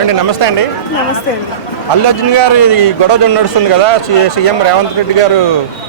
అండి నమస్తే అండి. నమస్తే అండి. అల్లు అర్జున్ గారు ఈ గొడవ నడుస్తుంది కదా, సీఎం రేవంత్ రెడ్డి గారు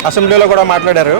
అసెంబ్లీలో కూడా మాట్లాడారు.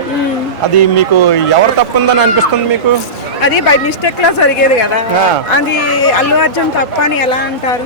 అది మీకు ఎవరు తప్పుందని అనిపిస్తుంది మీకు? అది బై మిస్టేక్ లా జరిగేది కదా, అది అల్లు అర్జున్ తప్ప అని ఎలా అంటారు?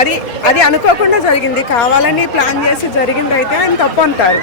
అది అది అనుకోకుండా జరిగింది, కావాలని ప్లాన్ చేసి జరిగింది అయితే ఆయన తప్పు అంటారు.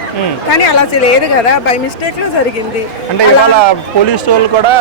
కానీ అలా లేదు కదా, బై మిస్టేక్ లో జరిగింది. అంటే ఇవాళ పోలీసు వాళ్ళు కూడా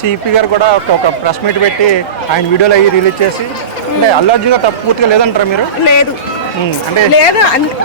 సిపి గారు కూడా ఒక ప్రెస్ మీట్ పెట్టి ఆయన వీడియోలు అవి రిలీజ్ చేసి, అంటే అల్లు అర్జున్ గారు తప్పు పూర్తిగా లేదంటారా మీరు? లేదు అంటే లేదు,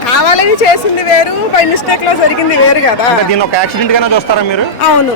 కావాలని చేసింది వేరు, బై మిస్టేక్ లో జరిగింది వేరు కదా. దీన్ని ఒక యాక్సిడెంట్ గానే చూస్తారా మీరు? అవును.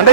అంటే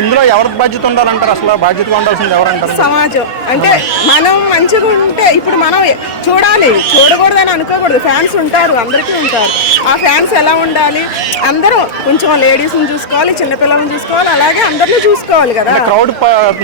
ఇందులో ఎవరి బాధ్యత ఉండాలంటారు? అసలు బాధ్యతగా ఉండాల్సింది ఎవరంటారు? సమాజం. అంటే మనం మంచిగా ఉంటే, ఇప్పుడు మనం చూడాలి, చూడకూడదని అనుకోకూడదు. ఫ్యాన్స్ ఉంటారు, అందరికీ ఉంటారు. ఆ ఫ్యాన్స్ ఎలా ఉండాలి? అందరూ కొంచెం లేడీస్ని చూసుకోవాలి, చిన్నపిల్లలను చూసుకోవాలి, అలాగే అందరినీ చూసుకోవాలి కదా. క్రౌడ్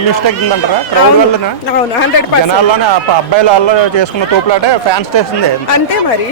మిస్టేక్ ఉందంటారా? క్రౌడ్ వల్ల అవును, 100%. జనాల్లోనే అబ్బాయిలు అల్ల చేసుకున్న తోపులాటే ఫ్యాన్స్ చేసింది అంతే. మరి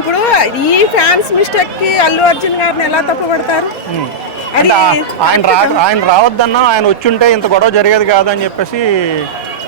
ఇప్పుడు ఈ ఫ్యాన్స్ మిస్టేక్ కి అల్లు అర్జున్ గారిని ఎలా తప్పుపడతారు? ఆయన రావద్దన్నా ఆయన వచ్చుంటే ఇంత గొడవ జరిగేది కాదు అని చెప్పేసి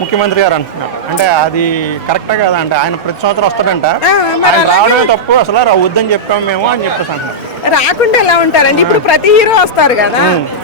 ముఖ్యమంత్రి గారు అంటున్నారు. అంటే అది కరెక్టా కాదా? అంటే ఆయన ప్రతి సంవత్సరం వస్తాడంట, ఆయన రావడమే తప్పు, అసలు వద్దని చెప్పాము మేము అని చెప్పేసి అంటున్నారు. రాకుండా ఎలా ఉంటారండి? ఇప్పుడు ప్రతి హీరో వస్తారు కదా,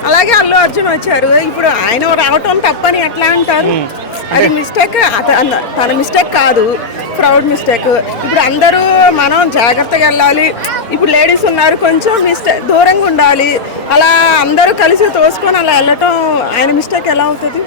అలాగే అల్లు అర్జున్ వచ్చారు, ఇప్పుడు ఆయన రావటం తప్పని ఎట్లా అంటారు? అది మిస్టేక్, తన మిస్టేక్ కాదు, క్రౌడ్ మిస్టేక్. ఇప్పుడు అందరూ మనం జాగ్రత్తగా వెళ్ళాలి. ఇప్పుడు లేడీస్ ఉన్నారు, కొంచెం దూరంగా ఉండాలి. అలా అందరూ కలిసి తోసుకొని అలా వెళ్ళటం ఆయన మిస్టేక్ ఎలా అవుతుంది?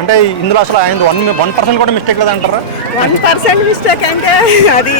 అంటే ఇందులో అసలు ఆయన 1% కూడా మిస్టేక్ లేదంటారా? 1% మిస్టేక్ అంటే అది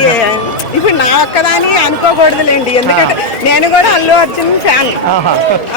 ఇప్పుడు నా ఒక్కదాని అనుకోకూడదులేండి, ఎందుకంటే నేను కూడా అల్లు అర్జున్ ఫ్యాన్,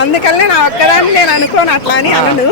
అందుకనే నా ఒక్కదాన్ని నేను అనుకోను. అట్లా అని అనను,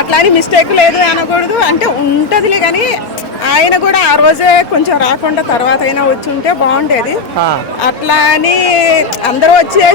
అట్లా అని మిస్టేక్ లేదు అనకూడదు అంటే ఉంటుందిలే. కానీ ఆయన కూడా ఆ రోజే కొంచెం రాకుండా తర్వాత అయినా వచ్చి ఉంటే బాగుండేది. అట్లా అని అందరూ వచ్చే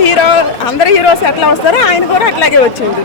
అందరు హీరోస్ ఎట్లా వస్తారో ఆయన కూడా అట్లాగే వచ్చింది.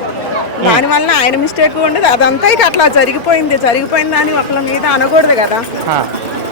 దానివల్ల ఆయన మిస్టేక్ ఉండదు, అదంతా ఇక అట్లా జరిగిపోయిందని ఒకళ్ళ మీద అనకూడదు కదా.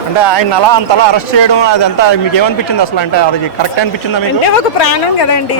అంటే ఆయన అలా అంతలా అరెస్ట్ చేయడం అదంతా మీకు ఏమనిపించింది అసలు? అంటే అది కరెక్ట్ అనిపించిందా మీకు? అంటే ఒక ప్రాణం కదండి,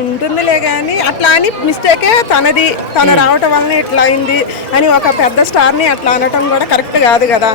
ఉంటుందిలే. కానీ అట్లా అని మిస్టేకే తనది, తను రావటం వల్ల ఇట్లా అయింది అని ఒక పెద్ద స్టార్ని అట్లా అనటం కూడా కరెక్ట్ కాదు కదా.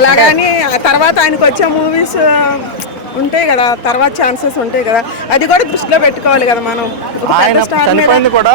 అలాగని తర్వాత ఆయనకు వచ్చే మూవీస్ ఉంటాయి కదా, తర్వాత ఛాన్సెస్ ఉంటాయి కదా, అది కూడా దృష్టిలో పెట్టుకోవాలి కదా మనం. చనిపోయింది కూడా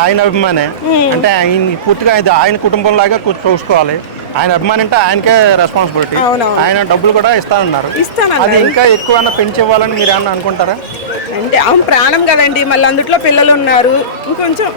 ఆయన అభిమానే, అంటే ఆయన పూర్తిగా ఆయన కుటుంబం లాగా చూసుకోవాలి. ఆయన అభిమాని అంటే ఆయనకే రెస్పాన్సిబిలిటీ. ఆయన డబ్బులు కూడా ఇస్తానన్నారు, అది ఇంకా ఎక్కువ పెంచి ఇవ్వాలని మీరు ఏమన్నా అనుకుంటారా? అంటే ప్రాణం కదండి, మళ్ళీ అందుట్లో పిల్లలు ఉన్నారు, ఇంకొంచెం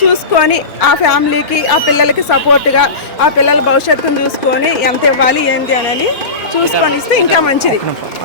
చూసుకొని ఆ ఫ్యామిలీకి ఆ పిల్లలకి సపోర్ట్గా ఆ పిల్లల భవిష్యత్తును చూసుకొని ఎంత ఇవ్వాలి ఏంటి అనేది చూసుకొని ఇస్తే ఇంకా మంచిది.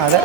అదే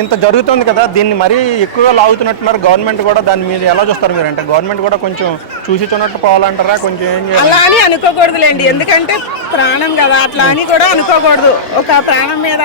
ఇంత జరుగుతుంది కదా, దీన్ని మరీ ఎక్కువగా లాగుతున్నట్టున్నారు. గవర్నమెంట్ కూడా దాని మీద ఎలా చూస్తారు మీరు? అంటే గవర్నమెంట్ కూడా కొంచెం చూసి చూడట్టు పోవాలంటారా? కొంచెం అలా అని అనుకోకూడదులేండి, ఎందుకంటే ప్రాణం కదా, అట్లా అని కూడా అనుకోకూడదు. ఒక ప్రాణం మీద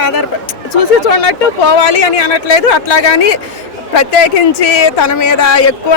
చూసి చూడనట్టు పోవాలి అని అనట్లేదు. అట్లాగని ప్రత్యేకించి తన మీద ఎక్కువ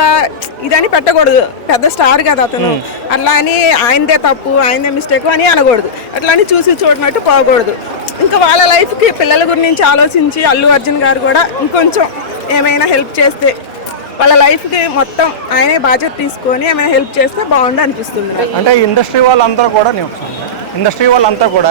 ఇదని పెట్టకూడదు, పెద్ద స్టార్ కదా అతను. అట్లా అని ఆయనదే తప్పు, ఆయనదే మిస్టేక్ అని అనకూడదు. అట్లా అని చూసి చూడనట్టు పోకూడదు. ఇంకా వాళ్ళ లైఫ్కి పిల్లల గురించి ఆలోచించి అల్లు అర్జున్ గారు కూడా ఇంకొంచెం ఏమైనా హెల్ప్ చేస్తే, వాళ్ళ లైఫ్కి మొత్తం ఆయనే బాధ్యత తీసుకొని ఏమైనా హెల్ప్ చేస్తే బాగుండు అనిపిస్తుంది. అంటే ఇండస్ట్రీ వాళ్ళంతా కూడా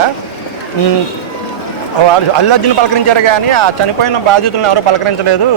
అల్లు అర్జున్ పలకరించారు కానీ ఆ చనిపోయిన బాధితులను ఎవరు పలకరించలేదు,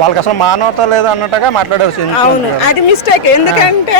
వాళ్ళకి అసలు మానవత లేదు అన్నట్టుగా మాట్లాడారు. అవును, అది మిస్టేక్. ఎందుకంటే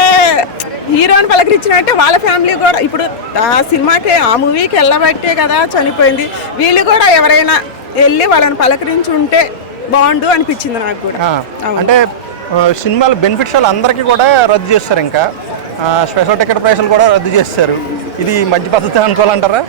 హీరోని పలకరించినట్టే వాళ్ళ ఫ్యామిలీ కూడా ఇప్పుడు ఆ సినిమాకి ఆ మూవీకి వెళ్ళబట్టే కదా చనిపోయింది. వీళ్ళు కూడా ఎవరైనా వెళ్ళి వాళ్ళని పలకరించి ఉంటే బాగుండు అనిపించింది నాకు కూడా. అంటే సినిమాల బెనిఫిట్స్ అందరికీ కూడా రద్దు చేస్తారు, ఇంకా స్పెషల్ టికెట్ ప్రైస్లు కూడా రద్దు చేస్తారు. ఇది మంచి పద్ధతి అనుకోవాలంటారా?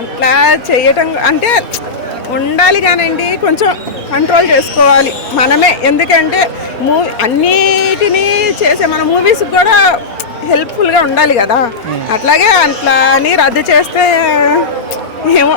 అట్లా చేయటం అంటే ఉండాలి కానండి, కొంచెం కంట్రోల్ చేసుకోవాలి మనమే. ఎందుకంటే అన్నిటినీ చేసే మన మూవీస్ కూడా హెల్ప్ఫుల్గా ఉండాలి కదా. అట్లాగే అట్లా అని రద్దు చేస్తే ఏమో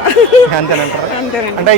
అంతేనంటారా? అంటే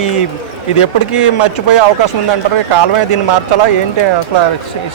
ఇది ఎప్పటికీ మర్చిపోయే అవకాశం ఉందంటారు? ఈ కాలమే దీన్ని మార్చాలా ఏంటి అసలు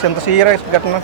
ఇంత సీరియస్ ఘటన?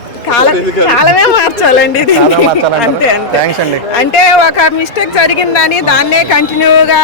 కాలమే మార్చాలండి ఇది. కాలమే మార్చాలంటారు. అంతే అంతే. థ్యాంక్స్ అండి. అంటే ఒక మిస్టేక్ జరిగిందని దాన్నే కంటిన్యూగా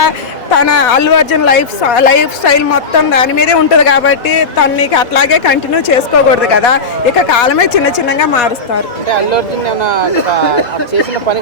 తన అల్లు అర్జున్ లైఫ్ స్టైల్ మొత్తం దాని మీదే ఉంటుంది కాబట్టి తనకి అట్లాగే కంటిన్యూ చేసుకోకూడదు కదా. ఇక కాలమే చిన్న చిన్నగా మారుస్తారు. అల్లు అర్జున్ చేసిన పని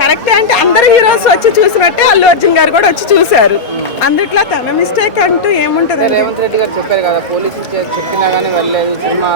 కరెక్టే అంటే అందరు హీరోస్ వచ్చి చూసినట్టే అల్లు అర్జున్ గారు కూడా వచ్చి చూశారు. అందుట్లో తన మిస్టేక్ అంటూ ఏముంటది? రేవంత్ రెడ్డి గారు చెప్పారు కదా, పోలీసులు చెప్పినా కానీ వెళ్ళలేదు, సినిమా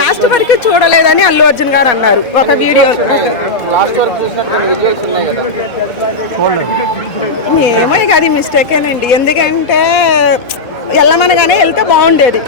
లాస్ట్ వరకు చూడలేదని అల్లు అర్జున్ గారు అన్నారు ఒక వీడియో. లాస్ట్ వరకు చూసినట్టు విజువల్స్ ఉన్నాయి కదా. ఏమో ఇక అది మిస్టేకేనండి. ఎందుకంటే వెళ్ళమనగానే వెళ్తే బాగుండేది.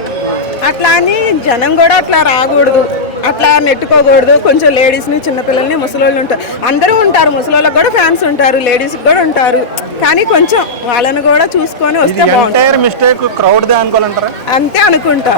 అట్లా అని జనం కూడా అట్లా రాకూడదు, అట్లా నెట్టుకోకూడదు. కొంచెం లేడీస్ని, చిన్నపిల్లల్ని, ముసలోళ్ళు ఉంటారు, అందరూ ఉంటారు. ముసలోళ్ళకి కూడా ఫ్యాన్స్ ఉంటారు, లేడీస్కి కూడా ఉంటారు. కానీ కొంచెం వాళ్ళని కూడా చూసుకొని వస్తే బాగుంటుంది. మిస్టేక్ క్రౌడ్ దే అనుకోవాలంటారా? అంతే అనుకుంటా,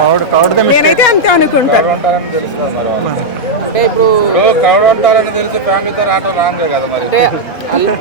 నేనైతే అంతే అనుకుంటా. అంటే ఇప్పుడు అంటే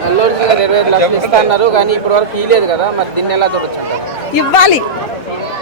అల్లు అర్జున్ గారు 25 లక్షలు ఇస్తా అన్నారు కానీ ఇప్పటి వరకు ఇవ్వలేదు కదా, మరి దీన్ని ఎలా చూడొచ్చు అంటారు? ఇవ్వాలి.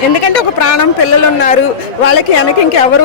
ఎందుకంటే ఒక ప్రాణం, పిల్లలు ఉన్నారు, వాళ్ళకి వెనక ఇంకెవరు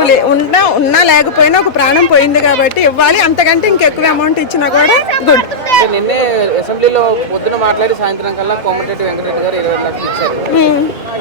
ఉన్నా లేకపోయినా ఒక ప్రాణం పోయింది కాబట్టి ఇవ్వాలి. అంతకంటే ఇంకెక్కువ అమౌంట్ ఇచ్చినా కూడా గుడ్. నిన్నే అసెంబ్లీలో పొద్దున మాట్లాడి సాయంత్రం కల్లా కోమటిరెడ్డి వెంకటరెడ్డి గారు 25 లక్షలు ఇచ్చారు,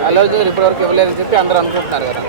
అల్లు అర్జున్ ఇప్పటి వరకు ఇవ్వలేదని చెప్పి అందరూ అనుకుంటున్నారు కదా.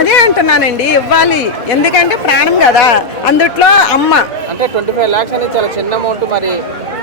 అదే అంటున్నానండి, ఇవ్వాలి. ఎందుకంటే ప్రాణం కదా, అందుట్లో అమ్మ. అంటే 25 lakhs అనేది చాలా చిన్న అమౌంట్, మరి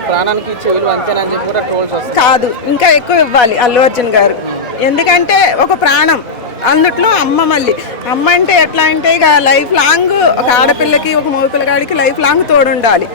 ప్రాణానికి ఇచ్చే విలువ అంతేనని చెప్పి కూడా ట్రోల్స్ వస్తాయి. కాదు, ఇంకా ఎక్కువ ఇవ్వాలి అల్లు అర్జున్ గారు. ఎందుకంటే ఒక ప్రాణం, అందుట్లో అమ్మ. మళ్ళీ అమ్మ అంటే ఎట్లా అంటే ఇక లైఫ్ లాంగ్, ఒక ఆడపిల్లకి ఒక మగ పిల్లగాడికి లైఫ్ లాంగ్ తోడుండాలి.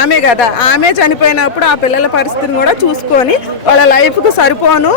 ఆమె కదా, ఆమె చనిపోయినప్పుడు ఆ పిల్లల పరిస్థితిని కూడా చూసుకొని వాళ్ళ లైఫ్కు సరిపోను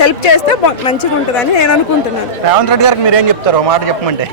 హెల్ప్ చేస్తే మంచిగా ఉంటుందని నేను అనుకుంటున్నాను. రేవంత్ రెడ్డి గారికి మీరేం చెప్తారు? మాట చెప్పమంటే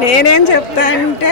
నేనేం చెప్తా అంటే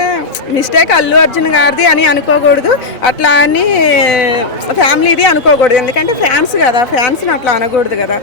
మిస్టేక్ అల్లు అర్జున్ గారిది అని అనుకోకూడదు, అట్లా అని ఫ్యామిలీది అనుకోకూడదు. ఎందుకంటే ఫ్యాన్స్ కదా, ఫ్యాన్స్ని అట్లా అనకూడదు కదా.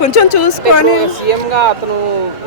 కొంచెం చూసుకొని సీఎంగా అతను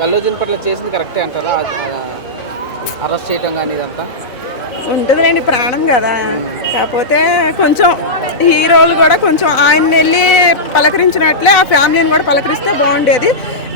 అల్లు అర్జున్ పట్ల చేసింది కరెక్టే అంటారా? అరెస్ట్ చేయడం కానీ ఇదంతా ఉంటుందిలేండి, ప్రాణం కదా. కాకపోతే కొంచెం హీరోలు కూడా కొంచెం ఆయన వెళ్ళి పలకరించినట్లే ఆ ఫ్యామిలీని కూడా పలకరిస్తే బాగుండేది.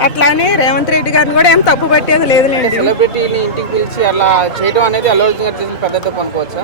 అట్లానే రేవంత్ రెడ్డి గారిని కూడా ఏం తప్పు పట్టేది లేదులేండి. సెలబ్రిటీని ఇంటికి పిలిచి అలా చేయడం అనేది అల్లు అర్జున్ గారు చేసిన పెద్ద తప్పు అనుకోవచ్చా?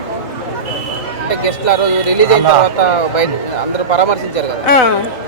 అంటే గెస్ట్లు ఆ రోజు రిలీజ్ అయిన తర్వాత బయట అందరూ పరామర్శించారు కదా,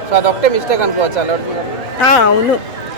సో అదొకటే మిస్టేక్ అనుకోవచ్చా అల్లు అర్జున్ గారు? అవును,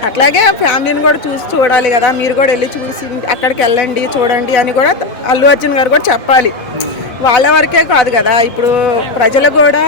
అట్లాగే ఫ్యామిలీని కూడా చూడాలి కదా. మీరు కూడా వెళ్ళి చూసి అక్కడికి వెళ్ళండి, చూడండి అని కూడా అల్లు అర్జున్ గారు కూడా చెప్పాలి. వాళ్ళ వరకే కాదు కదా, ఇప్పుడు ప్రజలు కూడా.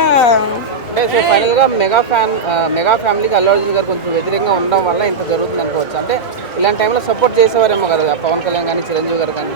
అంటే సో ఫైనల్గా మెగా ఫ్యామిలీకి అల్లు అర్జున్ గారు కొంచెం వ్యతిరేకంగా ఉండడం వల్ల ఇంత జరుగుతుంది అనుకోవచ్చు. అంటే ఇలాంటి టైంలో సపోర్ట్ చేసేవారేమో కదా పవన్ కళ్యాణ్ కానీ, చిరంజీవి గారు కానీ.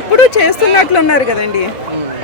ఇప్పుడు చేస్తున్నట్లున్నారు కదండి,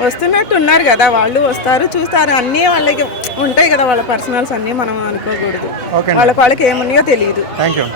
వస్తున్నట్టు ఉన్నారు కదా. వాళ్ళు వస్తారు, చూస్తారు, అన్నీ వాళ్ళకి ఉంటాయి కదా, వాళ్ళ పర్సనల్స్ అన్నీ మనం అనుకోకూడదు. వాళ్ళకి ఏమున్నాయో తెలియదు. Thank you.